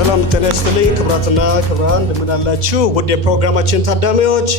ሰላም ተነስተልኝ ክብራትና ክብራን እንደምናላችሁ ውድ የፕሮግራማችን ታዳሚዎች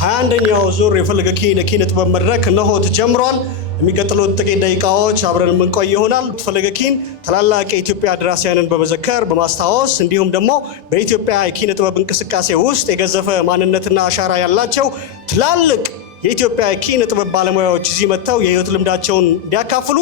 21ኛው ዙር የፈለገ ኪነ ጥበብ መድረክ እነሆ ተጀምሯል። የሚቀጥሉት ጥቂት ደቂቃዎች አብረን የምንቆይ ይሆናል። ፈለገ ኪን ታላላቅ የኢትዮጵያ ደራሲያንን በመዘከር በማስታወስ እንዲሁም ደግሞ በኢትዮጵያ የኪነ ጥበብ እንቅስቃሴ ውስጥ የገዘፈ ማንነትና አሻራ ያላቸው ትላልቅ የኢትዮጵያ ኪነ ጥበብ ባለሙያዎች እዚህ መጥተው የህይወት ልምዳቸውን እንዲያካፍሉ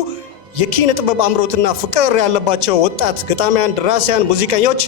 የኪነ ጥበብ አምሮትና ፍቅር ያለባቸው ወጣት ገጣሚያን፣ ደራሲያን፣ ሙዚቀኞች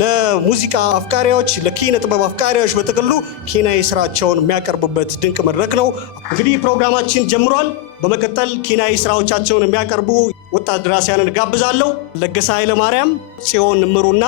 ለሙዚቃ አፍቃሪዎች፣ ለኪነ ጥበብ አፍቃሪዎች በጥቅሉ ኪናዊ ስራቸውን የሚያቀርቡበት ድንቅ መድረክ ነው። እንግዲህ ፕሮግራማችን ጀምሯል። በመቀጠል ኪናዊ ስራዎቻቸውን የሚያቀርቡ ወጣት ደራሲያንን ጋብዛለሁ። ለገሰ ኃይለ ማርያም፣ ጽዮን እምሩና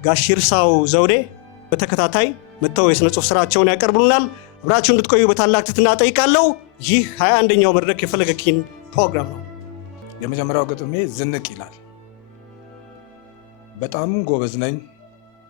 ጋሽ ይርሳው ዘውዴ በተከታታይ መጥተው የሥነ ጽሑፍ ስራቸውን ያቀርቡልናል። አብራችሁ እንድትቆዩ በታላቅ ትህትና ጠይቃለሁ። ይህ 21ኛው መድረክ የፈለገ ኪን ፕሮግራም ነው። የመጀመሪያው ግጥሜ ዝንቅ ይላል። በጣም ጎበዝ ነኝ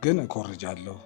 ግን እኮርጃለሁ።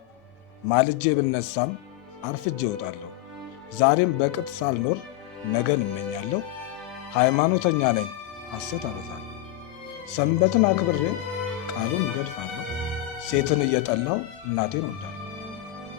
ማልጄ ብነሳም አርፍጄ እወጣለሁ። ዛሬም በቅጥ ሳልኖር ነገን እመኛለሁ። ሃይማኖተኛ ነኝ ሐሰት አበዛለሁ። ሰንበትን አክብሬ ቃሉን እገድፋለሁ። ሴትን እየጠላው እናቴን እወዳለሁ።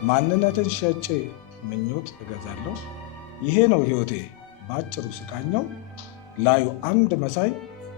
ማንነትን ሸጬ ምኞት እገዛለሁ። ይሄ ነው ሕይወቴ በአጭሩ ስቃኘው። ላዩ አንድ መሳይ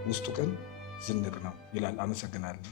ውስጡ ግን ዝንቅ ነው ይላል። አመሰግናለሁ።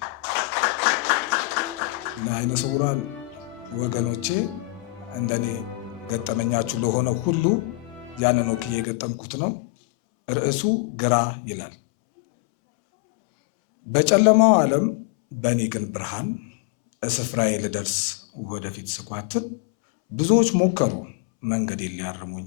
ለዓይነ ስውራን ወገኖቼ እንደኔ ገጠመኛችሁ ለሆነ ሁሉ ያንን ወክዬ የገጠምኩት ነው። ርዕሱ ግራ ይላል። በጨለማው ዓለም በእኔ ግን ብርሃን እስፍራዬ ልደርስ ወደፊት ስኳትን ብዙዎች ሞከሩ መንገዴን ሊያርሙኝ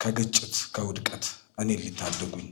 ከግጭት ከውድቀት እኔ ሊታደጉኝ።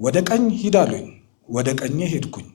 ወደ ቀኝ ሂዳሉኝ ወደ ቀኜ ሄድኩኝ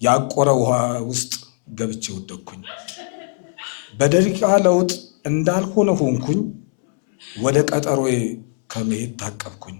ያቆረ ውሃ ውስጥ ገብቼ ወደቅኩኝ። በደቂቃ ለውጥ እንዳልሆነ ሆንኩኝ ወደ ቀጠሮዬ ከመሄድ ታቀብኩኝ።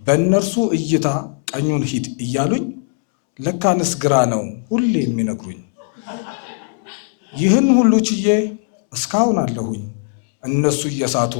በእነርሱ እይታ ቀኙን ሂድ እያሉኝ ለካንስ ግራ ነው ሁሌ የሚነግሩኝ። ይህን ሁሉ ችዬ እስካሁን አለሁኝ እነሱ እየሳቱ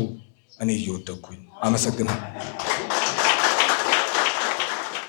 እኔ እየወደቅኩኝ። አመሰግናለሁ።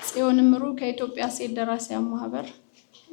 ጽዮን እምሩ ከኢትዮጵያ ሴት ደራሲያን ማህበር።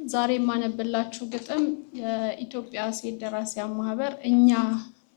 ዛሬ የማነብላችሁ ግጥም የኢትዮጵያ ሴት ደራሲያን ማህበር እኛ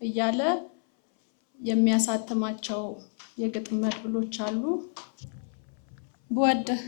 እያለ የሚያሳትማቸው የግጥም መድብሎች አሉ። ብወድህ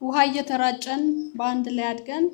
ውሃ እየተራጨን በአንድ ላይ አድገን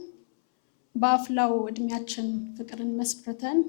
በአፍላው እድሜያችን ፍቅርን መስርተን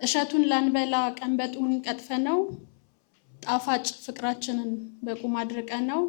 እሸቱን ላንበላ ቀንበጡን ቀጥፈነው ጣፋጭ ፍቅራችንን በቁም አድርቀነው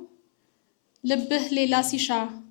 ልብህ ሌላ ሲሻ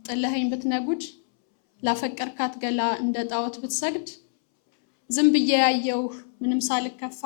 ጥለኸኝ ብትነጉድ ላፈቀርካት ገላ እንደ ጣዖት ብትሰግድ ዝም ብዬ ያየውህ ምንም ሳልከፋ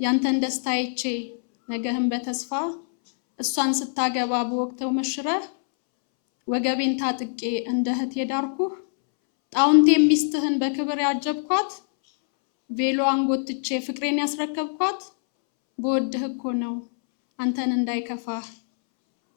ያንተን ደስታ አይቼ ነገህን በተስፋ እሷን ስታገባ በወቅተው መሽረህ ወገቤን ታጥቄ እንደ እህት የዳርኩህ ጣውንቴ ሚስትህን በክብር ያጀብኳት ቬሎ አንጎትቼ ፍቅሬን ያስረከብኳት በወድህ እኮ ነው አንተን እንዳይከፋህ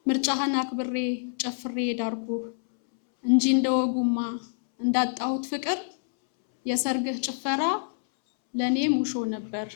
ምርጫህን አክብሬ ጨፍሬ የዳርኩህ እንጂ እንደወጉማ እንዳጣሁት ፍቅር የሰርግህ ጭፈራ ለኔ ሙሾ ነበር።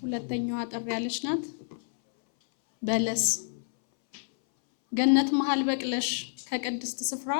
ሁለተኛዋ አጠር ያለች ናት። በለስ ገነት መሃል በቅለሽ ከቅድስት ስፍራ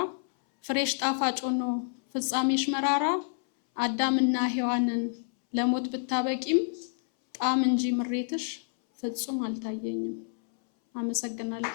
ፍሬሽ ጣፋጭ ሆኖ ፍጻሜሽ መራራ አዳምና ሔዋንን ለሞት ብታበቂም ጣም እንጂ ምሬትሽ ፍጹም አልታየኝም። አመሰግናለሁ።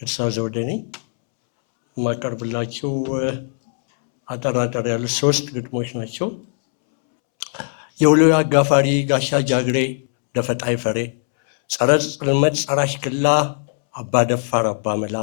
ይርሳው ዘውዴ ነኝ። የማቀርብላችሁ አጠር ያሉ 3 ግጥሞች ናቸው። የውሎ አጋፋሪ ጋሻ ጃግሬ ደፈጣይ ፈሬ ጸረ ጽልመት ጸረ አሽክላ አባ ደፋር አባ መላ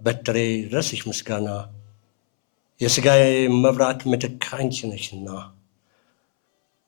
በትሬ ድረስሽ ምስጋና የሥጋዬ መብራት ምትክ አንቺ ነሽና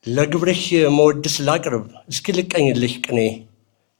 ለግብርሽ መወድስ ላቅርብ እስኪ ልቀኝልሽ ቅኔ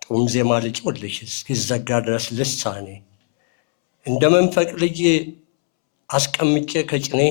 ጡም ዜማ ልጭውልሽ እስኪዘጋ ድረስ ልሳኔ እንደ መንፈቅ ልጅ አስቀምጬ ከጭኔ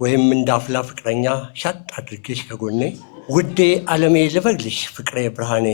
ወይም እንዳፍላ ፍቅረኛ ሻጥ አድርጌሽ ከጎኔ ውዴ ዓለሜ ልበልሽ ፍቅሬ ብርሃኔ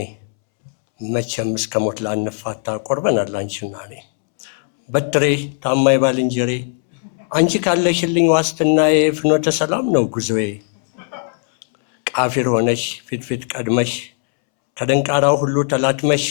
መቼም እስከ ሞት ላንፋታ ቆርበናል አንቺና እኔ በትሬ ታማኝ ባልንጀሬ አንቺ ካለሽልኝ ዋስትናዬ ፍኖተ ሰላም ነው ጉዞዬ ቃፊር ሆነሽ ፊት ቀድመሽ ከደንቃራው ሁሉ ተላትመሽ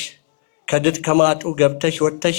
ከድጥ ከማጡ ገብተሽ ወጥተሽ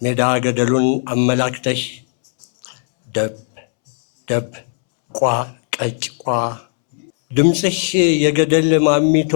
ሜዳ ገደሉን አመላክተሽ ደብ ደብ ቋ ቀጭ ቋ ድምፅሽ የገደል ማሚቶ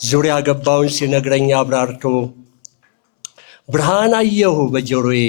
ዙሪያ ገባውን ሲነግረኝ አብራርቶ ብርሃን አየሁ በጆሮዬ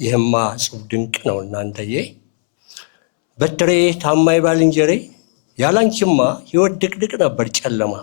ይህማ ጽብ ድንቅ ነው እናንተዬ በትሬ ታማኝ ባልንጀሬ ያላንቺማ ሕይወት ድቅድቅ ነበር ጨለማ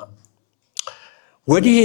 ወዲህ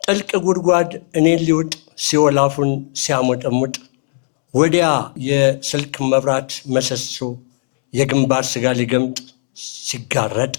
ጥልቅ ጉድጓድ እኔን ሊውጥ ሲወላፉን ሲያሞጠሙጥ ወዲያ የስልክ መብራት መሰሶ የግንባር ስጋ ሊገምጥ ሲጋረጥ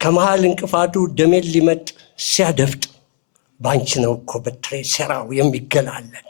ከመሃል እንቅፋቱ ደሜን ሊመጥ ሲያደፍጥ ባንቺ ነው እኮ በትሬ ሴራው የሚገላለጥ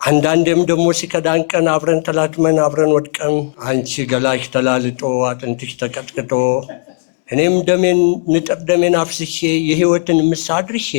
አንዳንዴም ደግሞ ሲከዳን ቀን አብረን ተላትመን አብረን ወድቀን አንቺ ገላሽ ተላልጦ አጥንትሽ ተቀጥቅጦ እኔም ደሜን ንጥር ደሜን አፍስሼ የሕይወትን ምሳ አድርሼ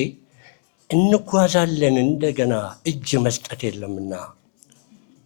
እንጓዛለን እንደገና እጅ መስጠት የለምና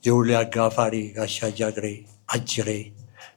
የውሌ አጋፋሪ ጋሻ ጃግሬ አጅሬ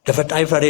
ደፈጣይ ፈሬ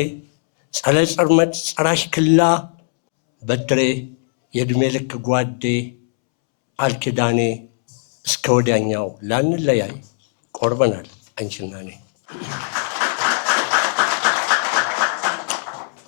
ጸለ ጽርመት ጸራሽ ክላ በትሬ የዕድሜ ልክ ጓዴ አልኪዳኔ እስከ ወዲያኛው ላንለያይ ቆርበናል አንቺና እኔ።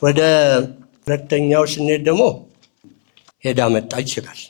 ወደ ሁለተኛው ስንሄድ ደግሞ ሄዳ መጣ ይችላል።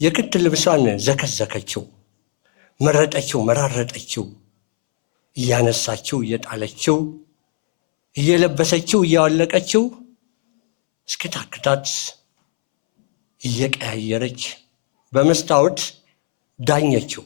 የክት ልብሷን ዘከዘከችው፣ መረጠችው፣ መራረጠችው፣ እያነሳችው፣ እየጣለችው፣ እየለበሰችው፣ እያወለቀችው እስክታክታት እየቀያየረች በመስታወት ዳኘችው።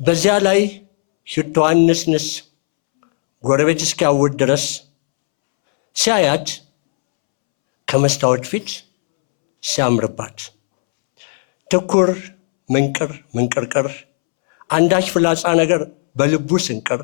በዚያ ላይ ሽቶዋን ንስንስ ጎረቤት እስኪያውድ ድረስ ሲያያት ከመስታወት ፊት ሲያምርባት ትኩር ምንቅር ምንቅርቅር አንዳች ፍላጻ ነገር በልቡ ስንቅር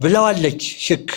ብለዋለች ሽክ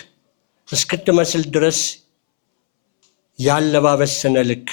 እስክትመስል ድረስ ያለባበስ ስነ ልክ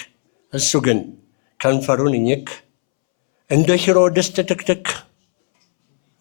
እሱ ግን ከንፈሩን እኝክ እንደ ሽሮ ድስት ትክትክ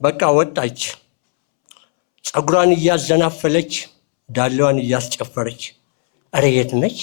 በቃ ወጣች ፀጉሯን እያዘናፈለች ዳሌዋን እያስጨፈረች እረ የት ነች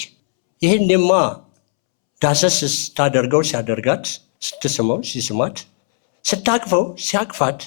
ይህኔማ ዳሰስ ስታደርገው ሲያደርጋት ስትስመው ሲስማት ስታቅፈው ሲያቅፋት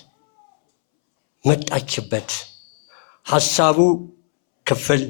መጣችበት ሐሳቡ ክፍል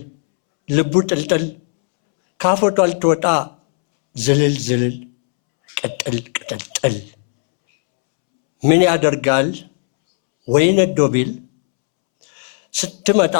ልቡ ጥልጥል ካፎቷ ልትወጣ ዝልል ዝልል ቅጥል ቅጥልጥል ምን ያደርጋል ወይ ነዶ ቢል ስትመጣ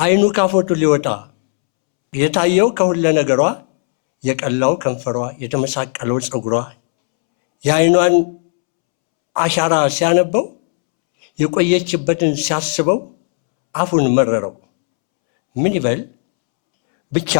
አይኑ ካፎቱ ሊወጣ የታየው ከሁለ ነገሯ የቀላው ከንፈሯ የተመሳቀለው ፀጉሯ የአይኗን አሻራ ሲያነበው የቆየችበትን ሲያስበው አፉን መረረው ምን ይበል ብቻ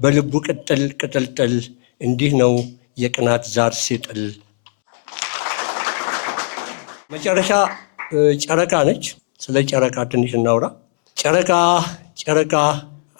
በልቡ ቅጥል ቅጥልጥል እንዲህ ነው የቅናት ዛር ሲጥል። መጨረሻ ጨረቃ ነች። ስለ ጨረቃ ትንሽ እናውራ። ጨረቃ ጨረቃ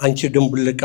አንቺ ድንቡልቃ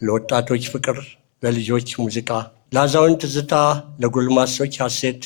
ለወጣቶች ፍቅር ለልጆች ሙዚቃ ለአዛውንት ትዝታ ለጎልማሶች ሐሴት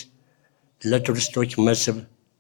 ለቱሪስቶች መስህብ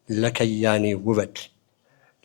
ለከያኔ ውበት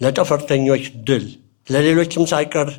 ለጠፈርተኞች ድል ለሌሎችም ሳይቀር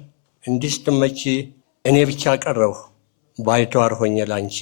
እንዲህ ስትመቺ እኔ ብቻ ቀረሁ ባይተዋር ሆኜ ላንቺ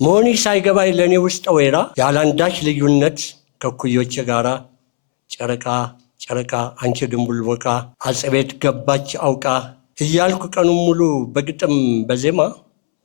መሆንሽ ሳይገባኝ ለእኔ ውስጥ ወይራ ያላንዳች ልዩነት ከኩዮቼ ጋራ ጨረቃ ጨረቃ አንቺ ድንቡል ቦቃ አጽቤት ገባች አውቃ እያልኩ ቀኑን ሙሉ በግጥም በዜማ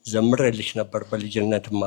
ዘምሬልሽ ነበር በልጅነትማ።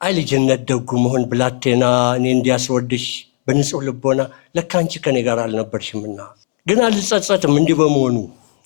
አይ ልጅነት ደጉ መሆን ብላቴና እኔ እንዲያስወድሽ በንጹህ ልቦና ለካ አንቺ ከኔ ጋር አልነበርሽምና ግን አልጸጸትም እንዲህ በመሆኑ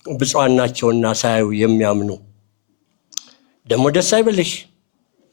ብፁዓን ናቸውና ሳያዩ የሚያምኑ። ደሞ ደስ አይበልሽ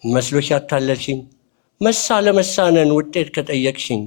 መስሎሽ ያታለልሽኝ መሳ ለመሳነን ውጤት ከጠየቅሽኝ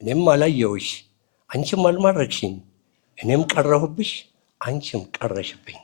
እኔም አላየውሽ አንቺም አልማረክሽኝ እኔም ቀረሁብሽ አንቺም ቀረሽብኝ።